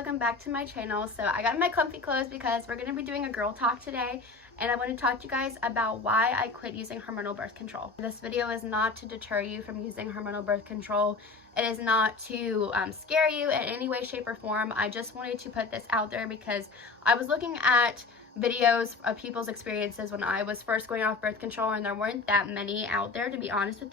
welcome back to my channel. So I got my comfy clothes because we're going to be doing a girl talk today, and I want to talk to you guys about why I quit using hormonal birth control. This video is not to deter you from using hormonal birth control. It is not to scare you in any way, shape, or form. I just wanted to put this out there because I was looking at videos of people's experiences when I was first going off birth control, and there weren't that many out there, to be honest with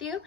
you.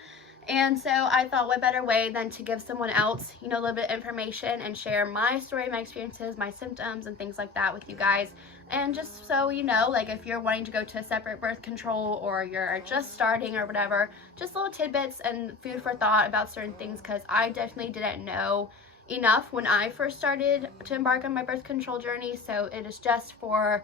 And so I thought, what better way than to give someone else, a little bit of information and share my story, my experiences, my symptoms, and things like that with you guys. And just so you know, like if you're wanting to go to a separate birth control or you're just starting or whatever, just little tidbits and food for thought about certain things, because I definitely didn't know enough when I first started to embark on my birth control journey. So it is just for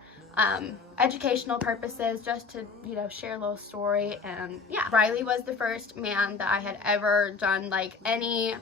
educational purposes, just to share a little story. And yeah, Riley was the first man that I had ever done like any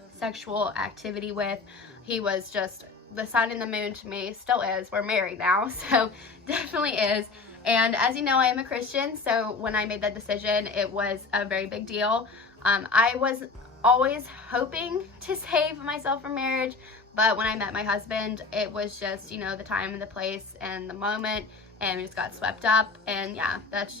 sexual activity with. He was just the sun and the moon to me. Still is. We're married now, so definitely is. And as you know, I am a Christian, so when I made that decision, it was a very big deal. I was always hoping to save myself from marriage, but when I met my husband, it was just, the time and the place and the moment, and we just got swept up. And yeah, that's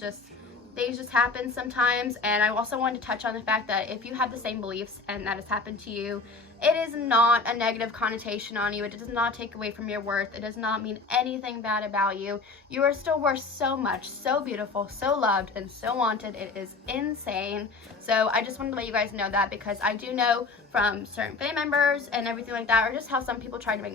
just, things just happen sometimes. And I also wanted to touch on the fact that if you have the same beliefs and that has happened to you, it is not a negative connotation on you. It does not take away from your worth. It does not mean anything bad about you. You are still worth so much, so beautiful, so loved, and so wanted. It is insane. So I just wanted to let you guys know that, because I do know from certain family members and everything like that, or just how some people try to make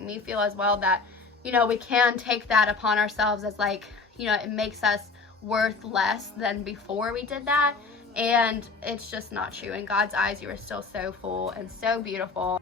me feel as well, that, we can take that upon ourselves as like, it makes us worth less than before we did that. And it's just not true. In God's eyes, you are still so full and so beautiful.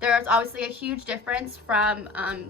There's obviously a huge difference from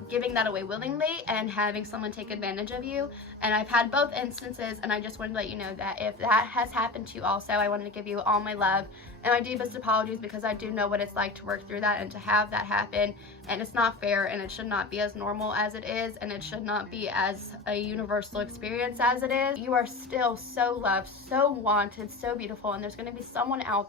giving that away willingly and having someone take advantage of you. And I've had both instances, and I just wanted to let you know that if that has happened to you also, I wanted to give you all my love and my deepest apologies, because I do know what it's like to work through that and to have that happen. And it's not fair, and it should not be as normal as it is, and it should not be as a universal experience as it is. You are still so loved, so wanted, so beautiful, and there's going to be someone out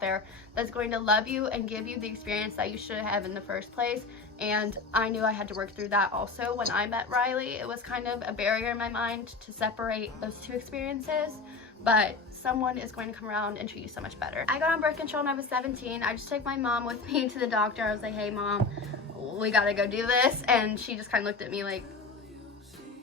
there that's going to love you and give you the experience that you should have in the first place. And I knew I had to work through that also. When I met Riley, it was kind of a barrier in my mind to separate those two experiences, but someone is going to come around and treat you so much better. I got on birth control when I was 17. I just took my mom with me to the doctor. I was like, hey mom, we gotta go do this. And she just kind of looked at me like,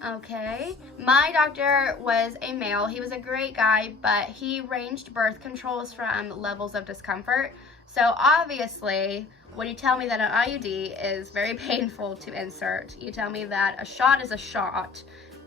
okay. My doctor was a male. He was a great guy, but he ranged birth controls from levels of discomfort. So obviously, when you tell me that an IUD is very painful to insert, you tell me that a shot is a shot,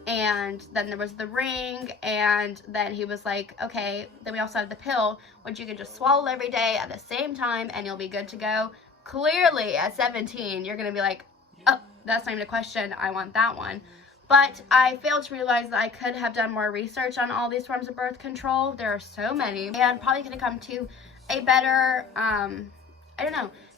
and then there was the ring, and then he was like, okay, then we also have the pill, which you can just swallow every day at the same time and you'll be good to go. Clearly at 17, you're gonna be like, oh, that's not even a question, I want that one. But I failed to realize that I could have done more research on all these forms of birth control. There are so many, and probably could have come to a better,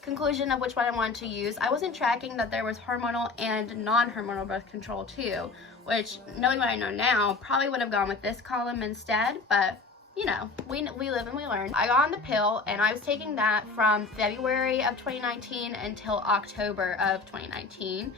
conclusion of which one I wanted to use. I wasn't tracking that there was hormonal and non-hormonal birth control too, which, knowing what I know now, probably would have gone with this column instead, but we live and we learn. I got on the pill, and I was taking that from February of 2019 until October of 2019.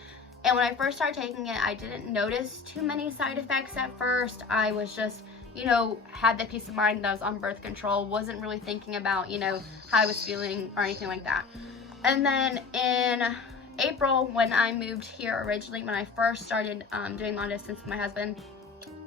And when I first started taking it, I didn't notice too many side effects at first. I was just, had the peace of mind that I was on birth control, wasn't really thinking about, how I was feeling or anything like that. And then in April, when I moved here originally, when I first started doing long distance with my husband,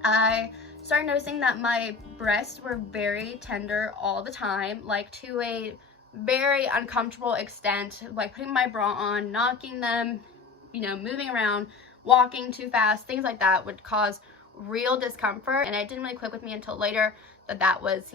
I started noticing that my breasts were very tender all the time, like to a very uncomfortable extent, like putting my bra on, knocking them, moving around, walking too fast, things like that would cause real discomfort. And it didn't really click with me until later that was,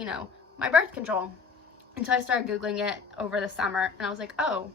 my birth control. And so I started Googling it over the summer, and I was like, oh,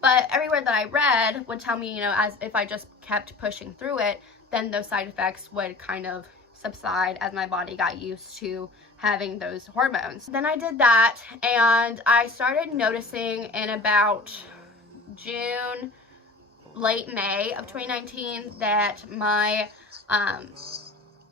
But everywhere that I read would tell me, as if I just kept pushing through it, then those side effects would kind of subside as my body got used to having those hormones. Then I did that, and I started noticing in about June, late May of 2019, that my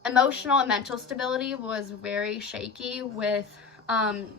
emotional and mental stability was very shaky, with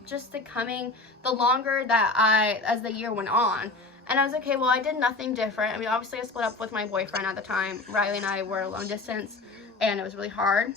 just the longer that as the year went on. And I was like, okay, well, I did nothing different. I mean, obviously I split up with my boyfriend at the time. Riley and I were long distance, and it was really hard.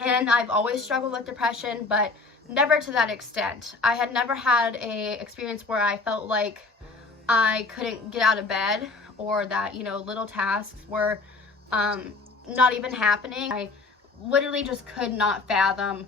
And I've always struggled with depression, but never to that extent. I had never had a experience where I felt like I couldn't get out of bed, or that, you know, little tasks were not even happening. I literally just could not fathom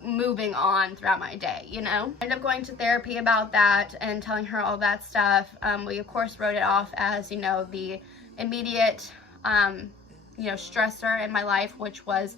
moving on throughout my day, you know. I ended up going to therapy about that and telling her all that stuff. We of course wrote it off as, you know, the immediate you know, stressor in my life, which was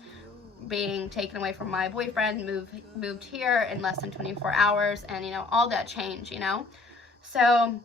being taken away from my boyfriend, moved here in less than 24 hours, and, you know, all that change, you know. So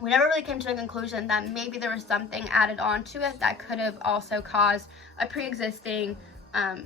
we never really came to the conclusion that maybe there was something added on to it that could have also caused a pre-existing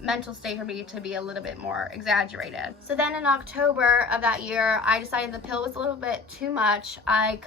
mental state for me to be a little bit more exaggerated. So then in October of that year, I decided the pill was a little bit too much. I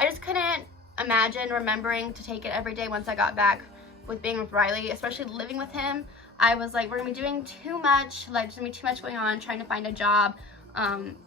just couldn't imagine remembering to take it every day once I got back with being with Riley, especially living with him. I was like, we're gonna be doing too much, like there's gonna be too much going on, trying to find a job.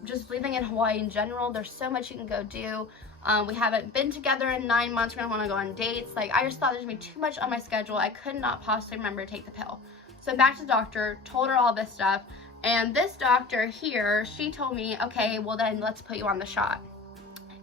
Just living in Hawaii in general, there's so much you can go do. We haven't been together in 9 months. We're gonna want to go on dates. Like, I just thought there's gonna be too much on my schedule. I could not possibly remember to take the pill. So back to the doctor, told her all this stuff, and this doctor here, she told me, okay, well then let's put you on the shot.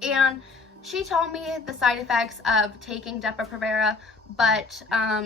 And she told me the side effects of taking Depo-Provera, but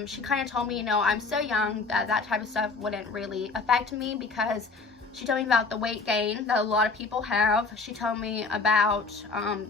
she kind of told me, you know, I'm so young that that type of stuff wouldn't really affect me, because she told me about the weight gain that a lot of people have. She told me about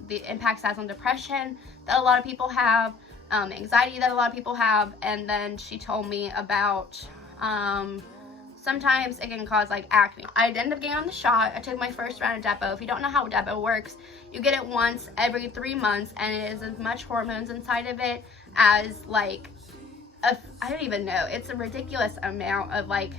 the impacts it has on depression that a lot of people have, anxiety that a lot of people have, and then she told me about sometimes it can cause like acne. I ended up getting on the shot. I took my first round of Depo. If you don't know how Depo works, you get it once every 3 months, and it is as much hormones inside of it as like, I don't even know. It's a ridiculous amount of like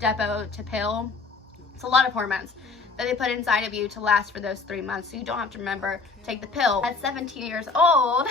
Depo to pill. It's a lot of hormones that they put inside of you to last for those 3 months, so you don't have to remember to take the pill. At 17 years old,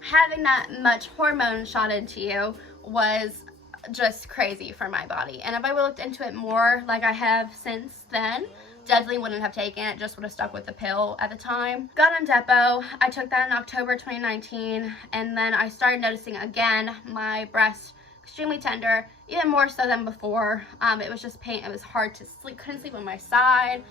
having that much hormone shot into you was just crazy for my body. And if I would have looked into it more like I have since then, definitely wouldn't have taken it, just would have stuck with the pill at the time. Got on Depo. I took that in October 2019, and then I started noticing again my breasts extremely tender, even more so than before. It was just pain. It was hard to sleep. Couldn't sleep on my side.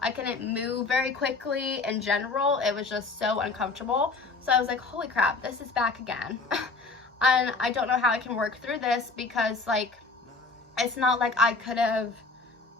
I couldn't move very quickly. In general, it was just so uncomfortable. So I was like, holy crap, this is back again. And I don't know how I can work through this, because like, it's not like I could have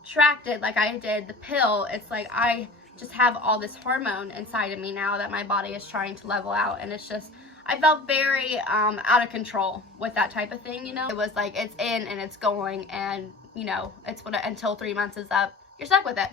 tracked it like I did the pill. It's like I just have all this hormone inside of me now that my body is trying to level out, and it's just, I felt very out of control with that type of thing, you know. It was like, it's in and it's going, and you know, it's what until 3 months is up, you're stuck with it.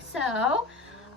So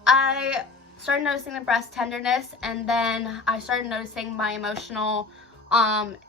I started noticing the breast tenderness, and then I started noticing my emotional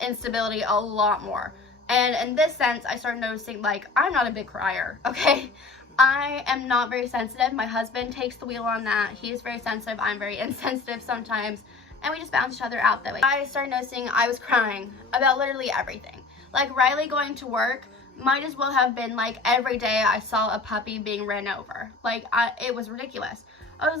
instability a lot more. And in this sense, I started noticing, like, I'm not a big crier, okay? I am not very sensitive. My husband takes the wheel on that. He is very sensitive. I'm very insensitive sometimes, and we just balance each other out that way. I started noticing I was crying about literally everything. Like, Riley going to work might as well have been like every day I saw a puppy being ran over. Like, it was ridiculous. I was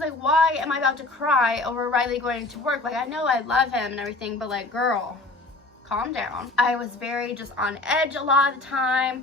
like, why am I about to cry over Riley going to work? Like, I know I love him and everything, but like, girl, calm down. I was very just on edge a lot of the time.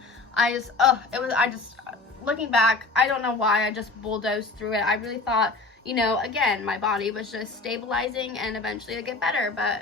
Looking back, I don't know why I just bulldozed through it. I really thought, you know, again, my body was just stabilizing and eventually it'd get better, but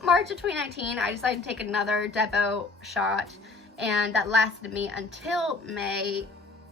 March of 2019, I decided to take another Depo shot, and that lasted me until May,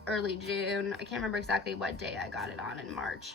early June. I can't remember exactly what day I got it on in March.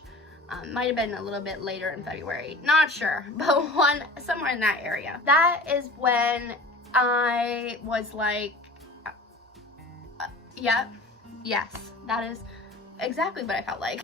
Might have been a little bit later in February, not sure, but somewhere in that area. That is when I was like, yep, yes, that is exactly what I felt like.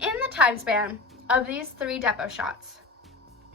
In the time span of these 3 Depo shots,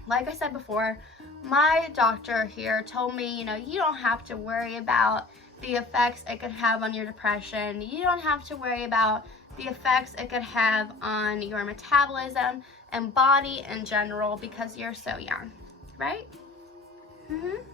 like I said before, my doctor here told me, you know, you don't have to worry about the effects it could have on your depression. You don't have to worry about the effects it could have on your metabolism and body in general, because you're so young. right?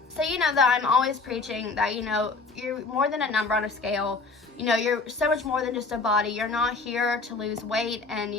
So you know that I'm always preaching that, you're more than a number on a scale. You're so much more than just a body. You're not here to lose weight and,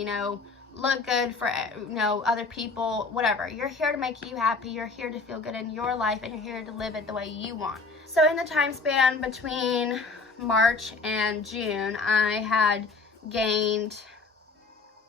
look good for, other people, whatever. You're here to make you happy. You're here to feel good in your life, and you're here to live it the way you want. So in the time span between March and June, I had gained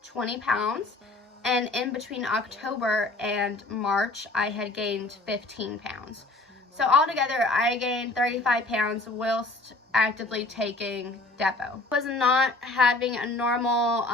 20 pounds. And in between October and March, I had gained 15 pounds. So altogether, I gained 35 pounds whilst actively taking Depo. I was not having a normal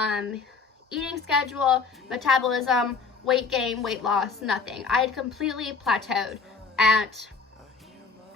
eating schedule, metabolism, weight gain, weight loss, nothing. I had completely plateaued at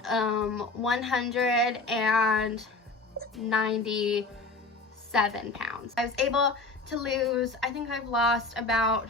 197 pounds. I was able to lose, I think I've lost about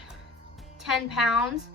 10 pounds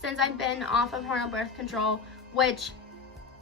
since I've been off of hormonal birth control, which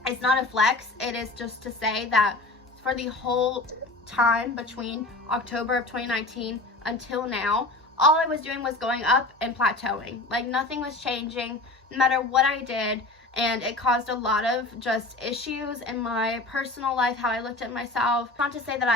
is not a flex. It is just to say that for the whole time between October of 2019 until now, all I was doing was going up and plateauing. Like, nothing was changing no matter what I did, and it caused a lot of just issues in my personal life, how I looked at myself. Not to say that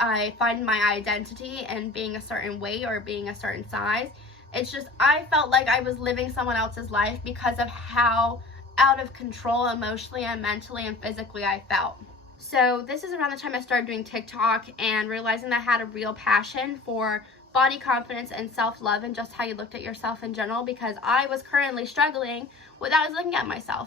I find my identity in being a certain weight or being a certain size. It's just I felt like I was living someone else's life because of how out of control emotionally and mentally and physically I felt. So this is around the time I started doing TikTok and realizing that I had a real passion for body confidence and self-love and just how you looked at yourself in general, because I was currently struggling with how I was looking at myself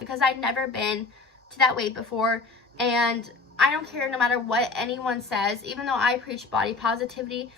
because I'd never been to that weight before. And I don't care no matter what anyone says, even though I preach body positivity,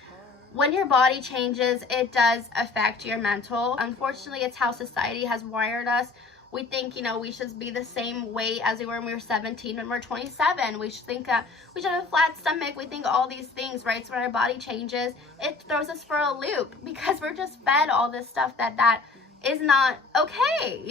when your body changes, it does affect your mental. Unfortunately, it's how society has wired us. We think, we should be the same weight as we were when we were 17, when we're 27. We should think that we should have a flat stomach. We think all these things, right? So when our body changes, it throws us for a loop because we're just fed all this stuff that is not okay,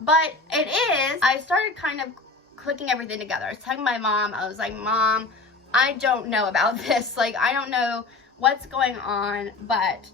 But it is. I started kind of clicking everything together. I was telling my mom, I was like, Mom, I don't know about this. Like, I don't know what's going on, but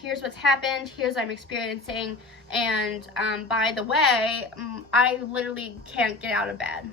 here's what's happened, here's what I'm experiencing, and by the way, I literally can't get out of bed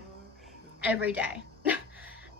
every day.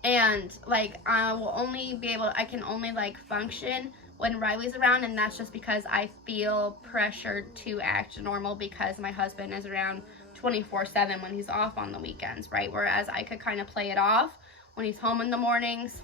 And like I can only like function when Riley's around, and that's just because I feel pressured to act normal because my husband is around 24/7 when he's off on the weekends, right? Whereas I could kind of play it off when he's home in the mornings.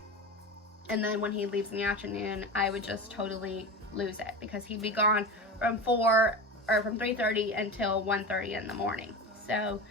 And then when he leaves in the afternoon, I would just totally lose it because he'd be gone from 3:30 until 1:30 in the morning. So,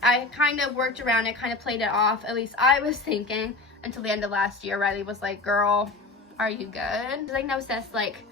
I kind of worked around it, kind of played it off. At least I was thinking until the end of last year. Riley was like, girl, are you good? She's like, no, sis, like,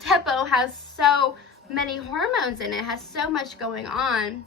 Depo has so many hormones in it, has so much going on,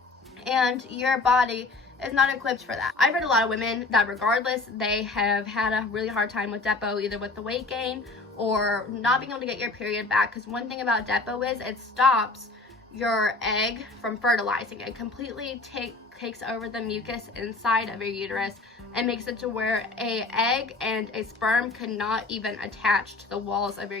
and your body is not equipped for that. I've read a lot of women that regardless, they have had a really hard time with Depo, either with the weight gain or not being able to get your period back. Because one thing about Depo is it stops your egg from fertilizing. It completely takes over the mucus inside of your uterus and makes it to where a egg and a sperm cannot even attach to the walls of your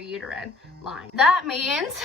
uterine line. That means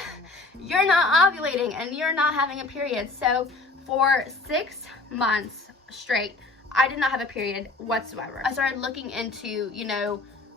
you're not ovulating and you're not having a period. So for 6 months straight, I did not have a period whatsoever. I started looking into,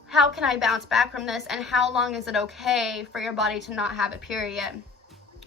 how can I bounce back from this, and how long is it okay for your body to not have a period?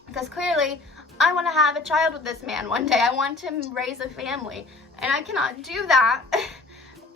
Because clearly, I want to have a child with this man one day. I want to raise a family, and I cannot do that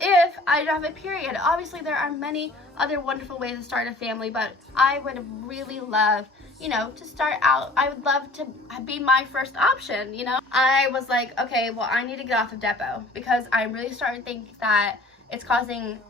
if I don't have a period. Obviously, there are many other wonderful ways to start a family, but I would really love, to start out. I would love to be my first option, I was like, okay, well, I need to get off of Depo because I really started thinking that it's causing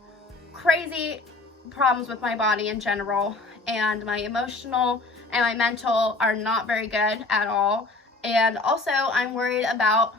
crazy problems with my body in general, and my emotional and my mental are not very good at all. And also, I'm worried about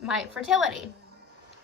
my fertility.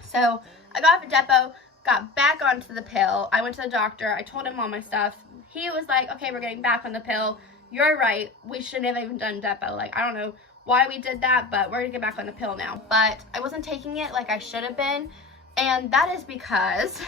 So I got off of Depo, got back onto the pill. I went to the doctor. I told him all my stuff. He was like, okay, we're getting back on the pill. You're right. We shouldn't have even done Depo. Like, I don't know why we did that, but we're going to get back on the pill now. But I wasn't taking it like I should have been. And that is because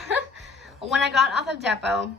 when I got off of Depo,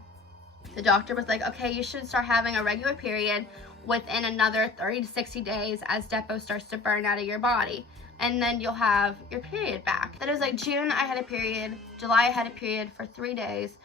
The doctor was like, okay, you should start having a regular period within another 30 to 60 days as Depo starts to burn out of your body. And then you'll have your period back. Then it was like June, I had a period. July, I had a period for 3 days.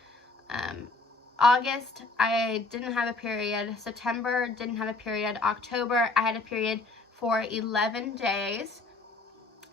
August, I didn't have a period. September, didn't have a period. October, I had a period for 11 days.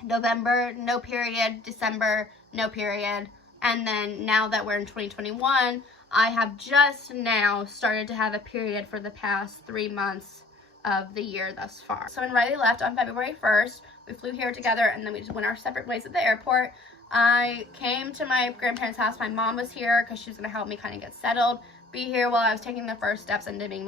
November, no period. December, no period. And then now that we're in 2021, I have just now started to have a period for the past 3 months of the year thus far. So when Riley left on February 1st, we flew here together and then we just went our separate ways at the airport. I came to my grandparents' house. My mom was here because she was going to help me kind of get settled, be here while I was taking the first steps into being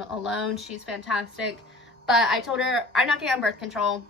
alone. She's fantastic. But I told her I'm not getting on birth control.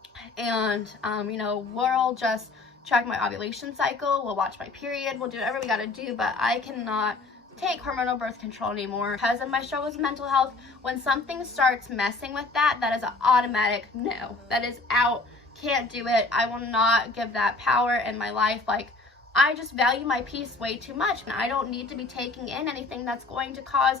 And, you know, we'll just track my ovulation cycle. We'll watch my period. We'll do whatever we got to do. But I cannot take hormonal birth control anymore because of my struggles with mental health. When something starts messing with that, that is an automatic no. That is out. Can't do it. I will not give that power in my life. Like, I just value my peace way too much, and I don't need to be taking in anything that's going to cause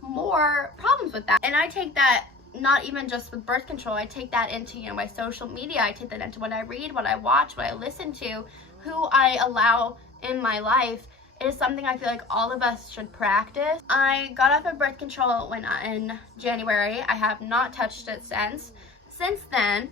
more problems with that. And I take that not even just with birth control. I take that into, you know, my social media. I take that into what I read, what I watch, what I listen to, who I allow in my life. It is something I feel like all of us should practice. I got off of birth control in January. I have not touched it since. Since then,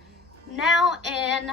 now in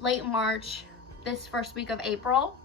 late March, this first week of April,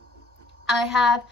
I have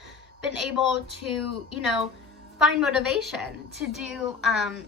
been able to, you know, find motivation to do,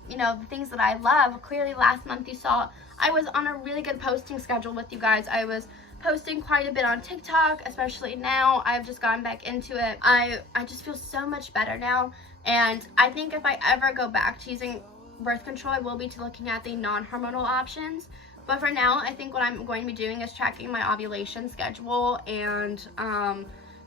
you know, the things that I love. Clearly last month you saw I was on a really good posting schedule with you guys. I was posting quite a bit on TikTok, especially now. I've just gotten back into it. I just feel so much better now. And I think if I ever go back to using birth control, I will be looking at the non-hormonal options. But for now, I think what I'm going to be doing is tracking my ovulation schedule and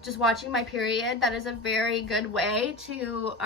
just watching my period. That is a very good way to,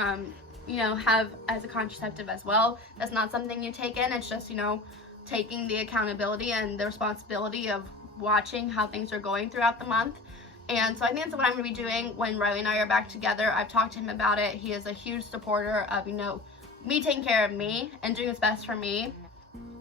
you know, have as a contraceptive as well. That's not something you take in. It's just, you know, taking the accountability and the responsibility of watching how things are going throughout the month. And so I think that's what I'm going to be doing when Riley and I are back together. I've talked to him about it. He is a huge supporter of, you know, me taking care of me and doing what's best for me.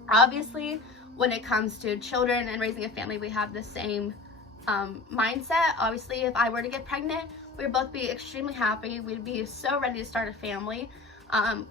Obviously, when it comes to children and raising a family, we have the same mindset. Obviously, if I were to get pregnant, we'd both be extremely happy. We'd be so ready to start a family.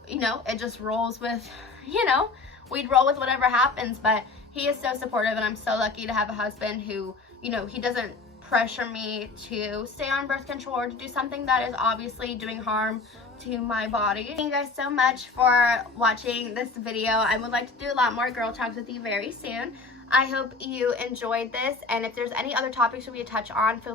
You know, it just rolls with, you know, we'd roll with whatever happens. But he is so supportive, and I'm so lucky to have a husband who, you know, he doesn't pressure me to stay on birth control or to do something that is obviously doing harm to my body. Thank you guys so much for watching this video. I would like to do a lot more girl talks with you very soon. I hope you enjoyed this, and if there's any other topics for me to touch on, feel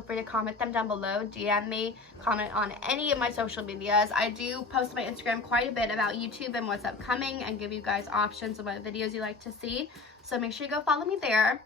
free to comment them down below, DM me, comment on any of my social medias. I do post on my Instagram quite a bit about YouTube and what's upcoming and give you guys options of what videos you like to see, so make sure you go follow me there.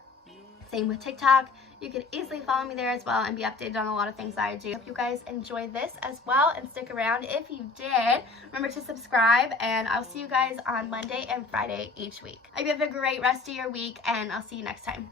Same with TikTok. You can easily follow me there as well and be updated on a lot of things that I do. Hope you guys enjoy this as well and stick around. If you did, remember to subscribe, and I'll see you guys on Monday and Friday each week. I hope you have a great rest of your week, and I'll see you next time.